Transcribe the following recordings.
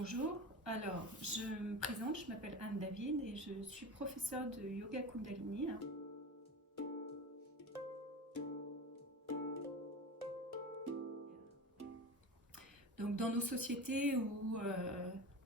Bonjour, alors je me présente, je m'appelle Anne David et je suis professeure de yoga Kundalini. Donc dans nos sociétés où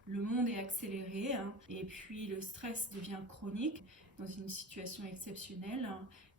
le monde est accéléré et puis le stress devient chronique dans une situation exceptionnelle,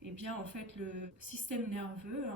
et bien en fait le système nerveux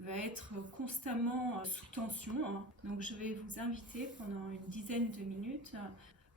va être constamment sous tension. Donc je vais vous inviter pendant une dizaine de minutes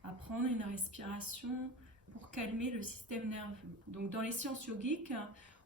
à prendre une respiration pour calmer le système nerveux. Donc dans les sciences yogiques,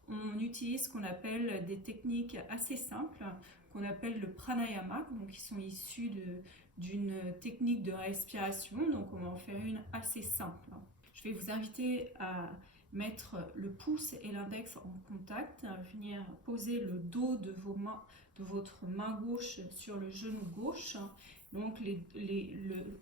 on utilise ce qu'on appelle des techniques assez simples, qu'on appelle le pranayama, donc qui sont issus d'une technique de respiration. Donc on va en faire une assez simple. Je vais vous inviter à mettre le pouce et l'index en contact, à venir poser le dos de votre main gauche sur le genou gauche, donc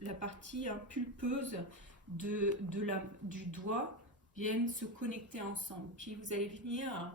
la partie pulpeuse du doigt viennent se connecter ensemble. Puis vous allez venir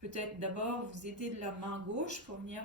peut-être d'abord vous aider de la main gauche pour venir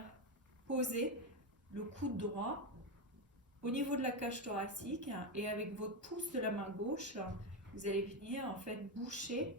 poser le coude droit au niveau de la cage thoracique, et avec votre pouce de la main gauche, vous allez venir en fait boucher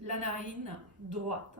la narine droite.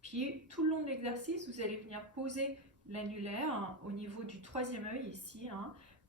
Puis tout le long de l'exercice, vous allez venir poser l'annulaire au niveau du troisième œil ici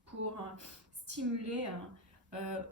pour stimuler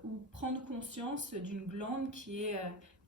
ou prendre conscience d'une glande qui est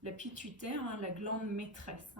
la pituitaire, la glande maîtresse.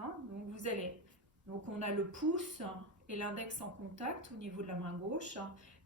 Donc on a le pouce et l'index en contact au niveau de la main gauche.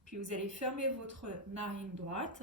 Puis vous allez fermer votre narine droite.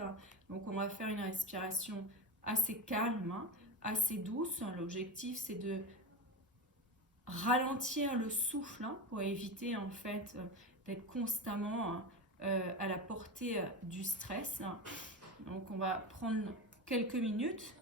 Donc on va faire une respiration assez calme, assez douce. L'objectif c'est de ralentir le souffle pour éviter en fait d'être constamment à la portée du stress. Donc on va prendre quelques minutes.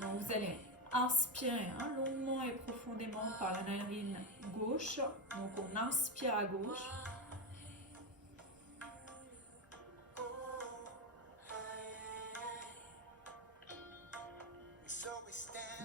Donc vous allez inspirer longuement et profondément par la narine gauche. Donc on inspire à gauche.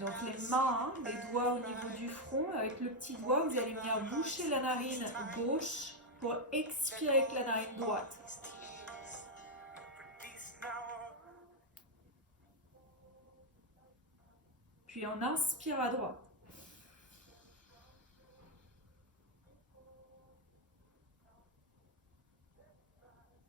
Donc les mains, les doigts au niveau du front, avec le petit doigt, vous allez venir boucher la narine gauche pour expirer avec la narine droite. Puis on inspire à droite.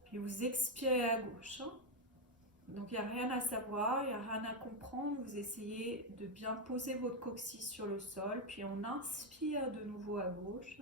Puis vous expirez à gauche. Donc il n'y a rien à savoir, il n'y a rien à comprendre. Vous essayez de bien poser votre coccyx sur le sol. Puis on inspire de nouveau à gauche.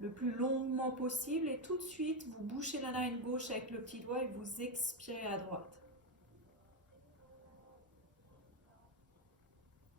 Le plus longuement possible. Et tout de suite, vous bouchez la narine gauche avec le petit doigt et vous expirez à droite.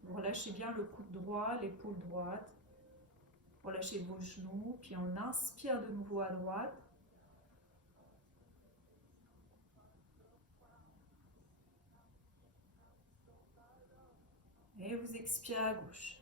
Vous relâchez bien le coude droit, l'épaule droite. Relâchez vos genoux, puis on inspire de nouveau à droite. Et vous expirez à gauche.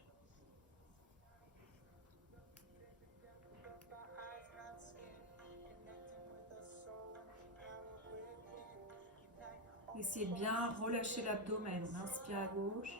Essayez de bien relâcher l'abdomen. On inspire à gauche.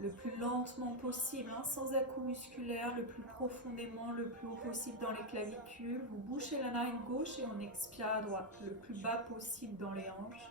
Le plus lentement possible, sans à-coups musculaires, le plus profondément, le plus haut possible dans les clavicules. Vous bouchez la narine gauche et on expire à droite, le plus bas possible dans les hanches.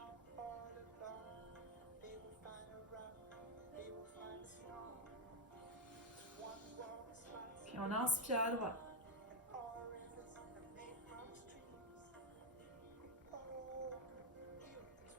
Puis on inspire à droite.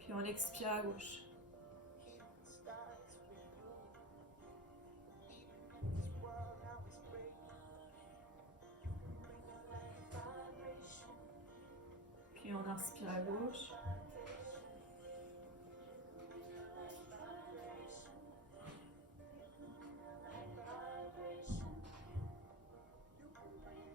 Puis on expire à gauche. Puis on inspire à gauche.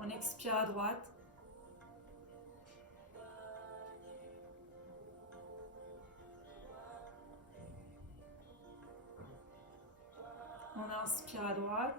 On expire à droite. On inspire à droite.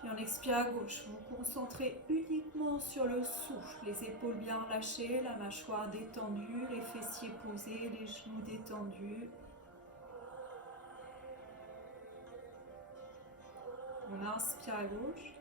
Puis on expire à gauche. Vous vous concentrez uniquement sur le souffle. Les épaules bien relâchées, la mâchoire détendue, les fessiers posés, les genoux détendus. On inspire à gauche.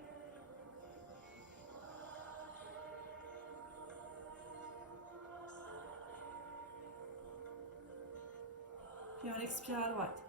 Puis on expire à droite.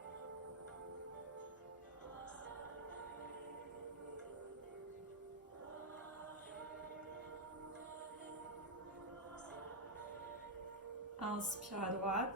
Inspire à droite.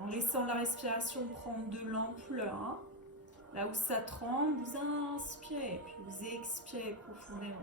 En laissant la respiration prendre de l'ampleur. Hein. Là où ça tremble, vous inspirez, puis vous expirez profondément.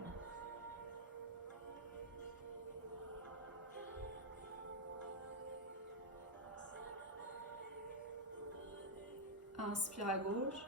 Inspire à gauche.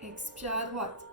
Expire à droite.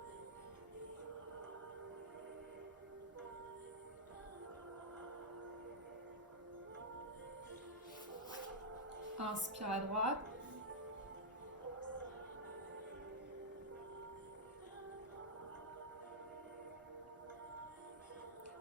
Inspire à droite.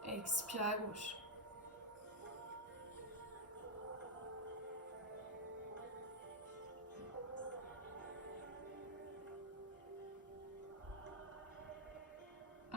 Expire à gauche.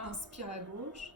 Inspire à gauche.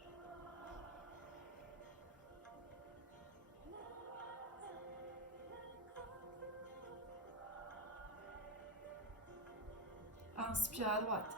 Inspire à droite.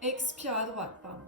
Expire à droite, pardon.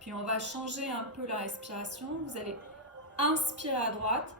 Puis on va changer un peu la respiration. Vous allez inspirer à droite.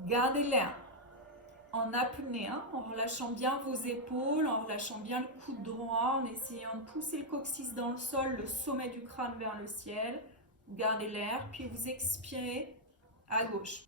Gardez l'air en apnée, hein, en relâchant bien vos épaules, en relâchant bien le coude droit, en essayant de pousser le coccyx dans le sol, le sommet du crâne vers le ciel. Vous gardez l'air, puis vous expirez à gauche.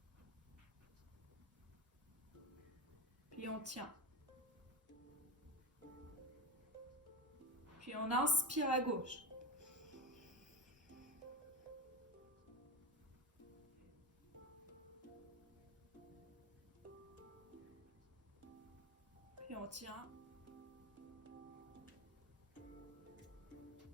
Puis on tient. Puis on inspire à gauche. Puis on tient.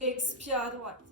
Expire à droite.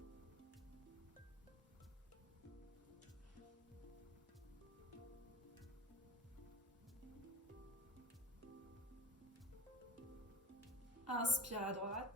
Inspire à droite.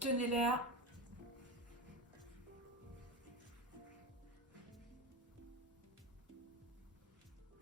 Tenez l'air.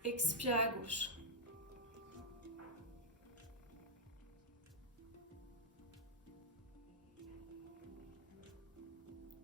Expire à gauche.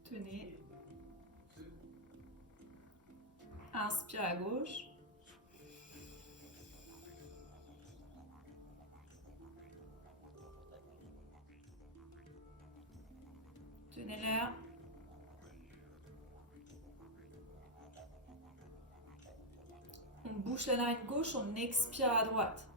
Tenez. Inspire à gauche. Tenez l'air. On bouche la narine gauche, on expire à droite.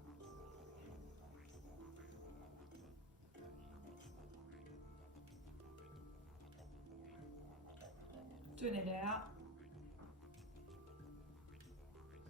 Tenez l'air.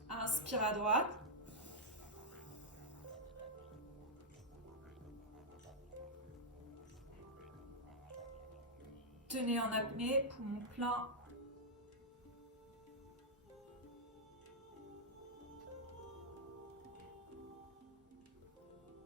Inspire à droite. Tenez en apnée, poumon plein.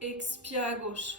Expire à gauche.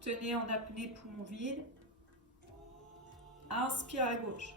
Tenez en apnée, poumon vide. Inspire à gauche.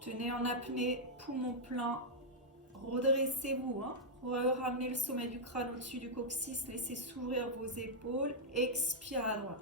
Tenez en apnée, poumon plein. Redressez-vous, hein. Ramenez le sommet du crâne au-dessus du coccyx. Laissez s'ouvrir vos épaules. Expire à droite.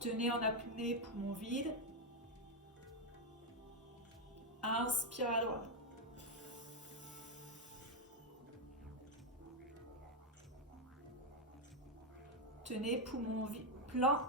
Tenez en apnée, poumon vide. Inspire à droite. Tenez, poumon plein.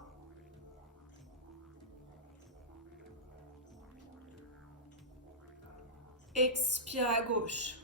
Expire à gauche.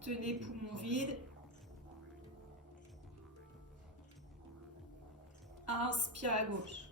Tenez, poumon vide. Inspire à gauche.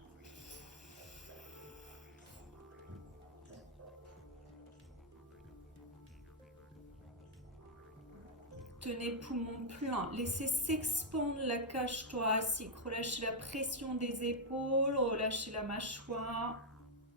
Tenez, poumon plein. Laissez s'expandre la cage thoracique. Relâchez la pression des épaules. Relâchez la mâchoire.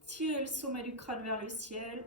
Tirez le sommet du crâne vers le ciel.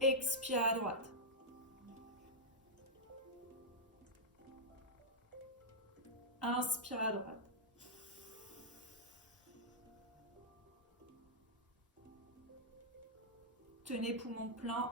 Expire à droite. Inspire à droite. Tenez, poumon plein.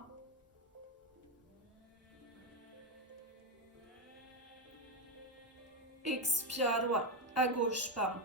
Expire à droite, à gauche, pardon.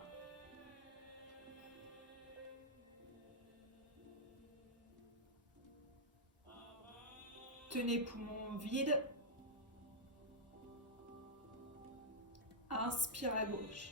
Tenez, poumon vide. Inspire à gauche.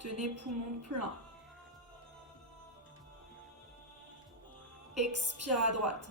Tenez, poumon plein. Expire à droite.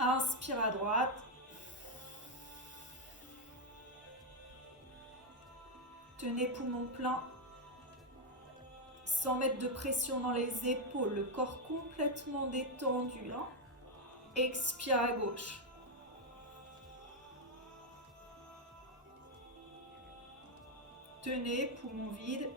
Inspire à droite. Tenez, poumon plein. Sans mettre de pression dans les épaules, le corps complètement détendu. Hein. Expire à gauche. Tenez, poumon vide.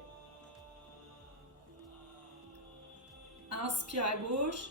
Inspire à gauche.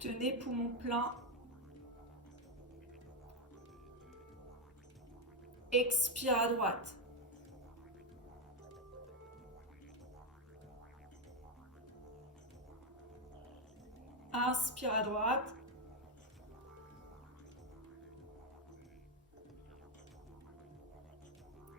Tenez, poumon plein. Expire à droite. Inspire à droite.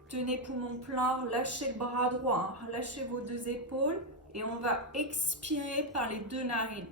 Tenez, poumon plein, lâchez le bras droit, hein. Lâchez vos deux épaules et on va expirer par les deux narines.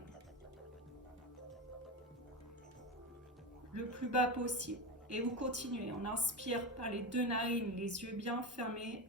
Le plus bas possible. Et vous continuez, on inspire par les deux narines, les yeux bien fermés.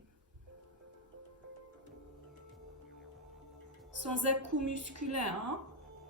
Sans à-coups musculaires, hein.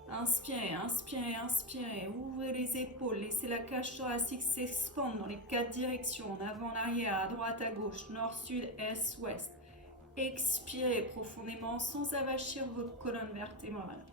Inspirez, inspirez, inspirez. Ouvrez les épaules, laissez la cage thoracique s'expandre dans les quatre directions, en avant, en arrière, à droite, à gauche, nord, sud, est, ouest. Expirez profondément sans avachir votre colonne vertébrale.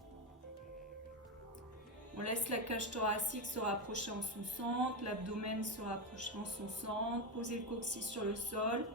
On laisse la cage thoracique se rapprocher en son centre, l'abdomen se rapprocher en son centre, posez le coccyx sur le sol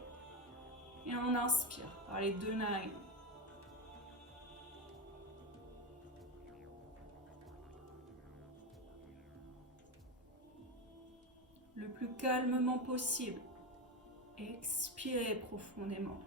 et on inspire par les deux narines. Le plus calmement possible. Expirez profondément.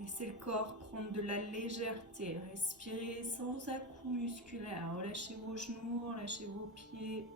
Laissez le corps prendre de la légèreté. Respirez sans à-coups musculaires. Relâchez vos genoux, relâchez vos pieds.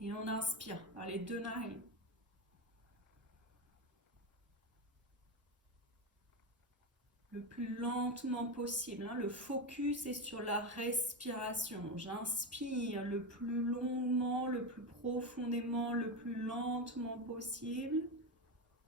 Et on inspire par les deux narines. Le plus lentement possible. Le focus est sur la respiration. J'inspire le plus longuement, le plus profondément, le plus lentement possible.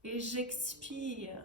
Et j'expire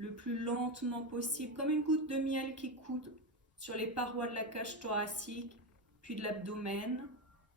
le plus lentement possible, comme une goutte de miel qui coule sur les parois de la cage thoracique, puis de l'abdomen,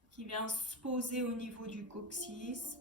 qui vient se poser au niveau du coccyx.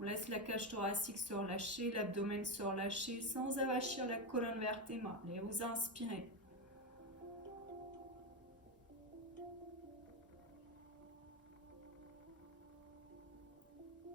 On laisse la cage thoracique se relâcher, l'abdomen se relâcher sans avachir la colonne vertébrale. Et vous inspirez.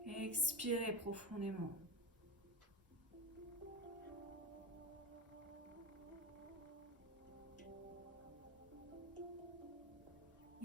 Expirez profondément.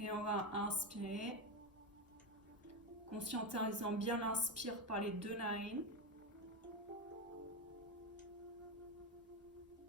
Et on va inspirer, conscientisant bien l'inspire par les 2 narines.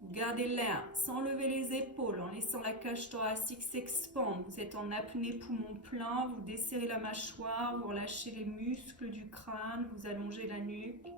Gardez l'air sans lever les épaules, en laissant la cage thoracique s'expandre. Vous êtes en apnée poumon plein, vous desserrez la mâchoire, vous relâchez les muscles du crâne, vous allongez la nuque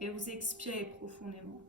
et vous expirez profondément.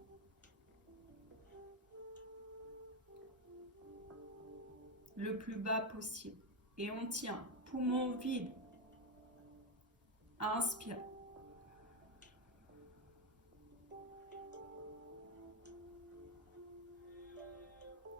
Le plus bas possible. Et on tient, poumon vide. Inspire.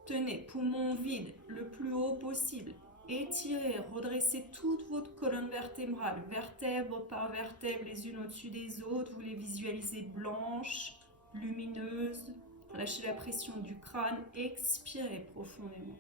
Tenez, poumon vide, le plus haut possible. Étirez, redressez toute votre colonne vertébrale, vertèbre par vertèbre, les unes au-dessus des autres. Vous les visualisez blanches, lumineuses. Lâchez la pression du crâne, expirez profondément.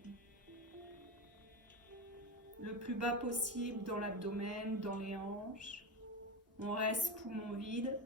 Le plus bas possible dans l'abdomen, dans les hanches. On reste poumon vide.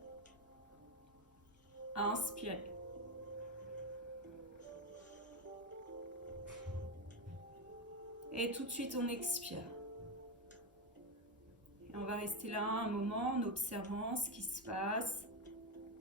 Inspirez. Et tout de suite, on expire. Et on va rester là un moment en observant ce qui se passe.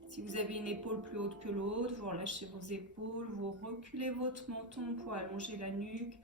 Si vous avez une épaule plus haute que l'autre, vous relâchez vos épaules, vous reculez votre menton pour allonger la nuque.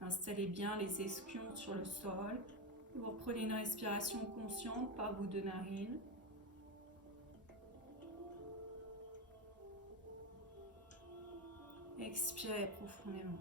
Installez bien les ischions sur le sol. Vous reprenez une respiration consciente par vos 2 narines. Expirez profondément.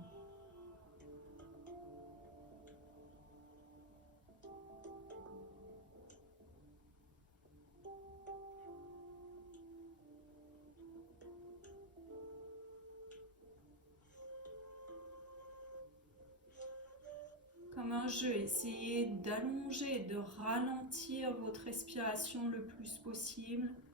Comme un jeu, essayez d'allonger, de ralentir votre respiration le plus possible.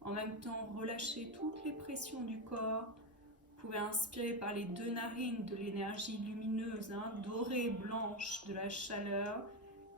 En même temps, relâchez toutes les pressions du corps. Vous pouvez inspirer par les 2 narines de l'énergie lumineuse, dorée, blanche, de la chaleur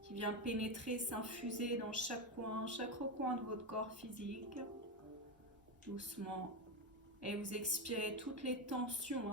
qui vient pénétrer, s'infuser dans chaque coin, chaque recoin de votre corps physique. Doucement. Et vous expirez toutes les tensions,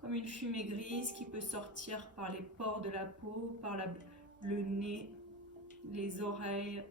comme une fumée grise qui peut sortir par les pores de la peau, par le nez, les oreilles.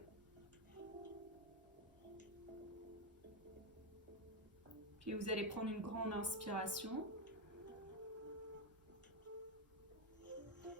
Puis vous allez prendre une grande inspiration.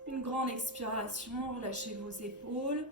Une grande expiration, relâchez vos épaules.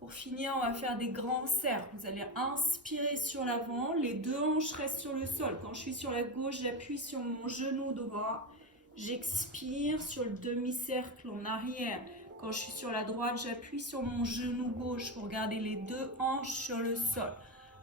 Pour finir, on va faire des grands cercles. Vous allez inspirer sur l'avant, les 2 hanches restent sur le sol. Quand je suis sur la gauche, j'appuie sur mon genou droit. J'expire sur le demi-cercle en arrière. Quand je suis sur la droite, j'appuie sur mon genou gauche pour garder les 2 hanches sur le sol.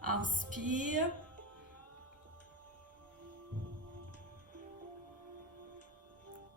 Inspire.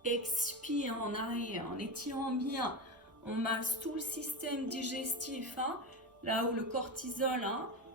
Expire en arrière, en étirant bien. On masse tout le système digestif, là où le cortisol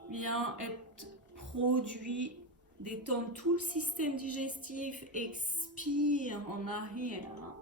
vient être produit. Détendre tout le système digestif. Expire en arrière.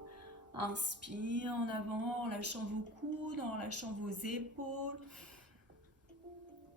Inspire en avant, en lâchant vos coudes, en lâchant vos épaules.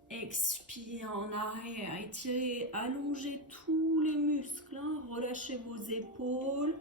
Expire en arrière. Étirez, allongez tous les muscles. Relâchez vos épaules.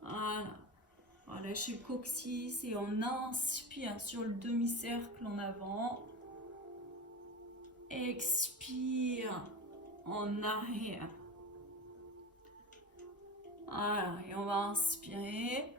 Voilà. Relâchez le coccyx et on inspire sur le demi-cercle en avant. Expire en arrière. Voilà, et on va inspirer.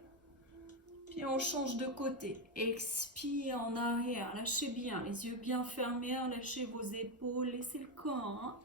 Puis on change de côté. Expire en arrière. Lâchez bien, les yeux bien fermés. Lâchez vos épaules. Laissez le corps.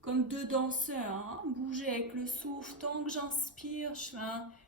Comme 2 danseurs. Bougez avec le souffle. Tant que j'inspire,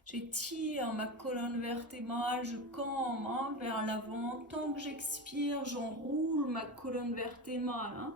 j'étire ma colonne vertébrale. Je cambe vers l'avant. Tant que j'expire, j'enroule ma colonne vertébrale.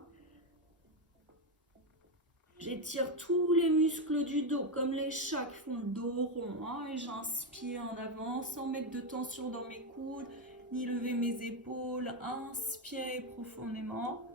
J'étire tous les muscles du dos, comme les chats qui font le dos rond. Et j'inspire en avant, sans mettre de tension dans mes coudes, ni lever mes épaules. Inspirez profondément.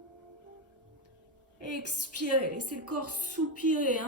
Expirez, laissez le corps soupirer.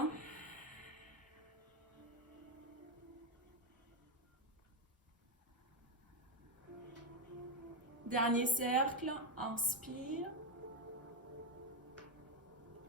Dernier cercle, inspire.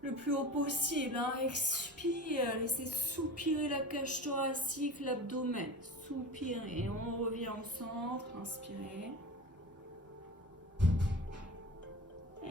Le plus haut possible, expire, laissez soupirer la cage thoracique, l'abdomen, soupirez, on revient au centre, inspirez.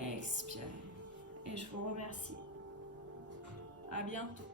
Expirez. Et je vous remercie. À bientôt.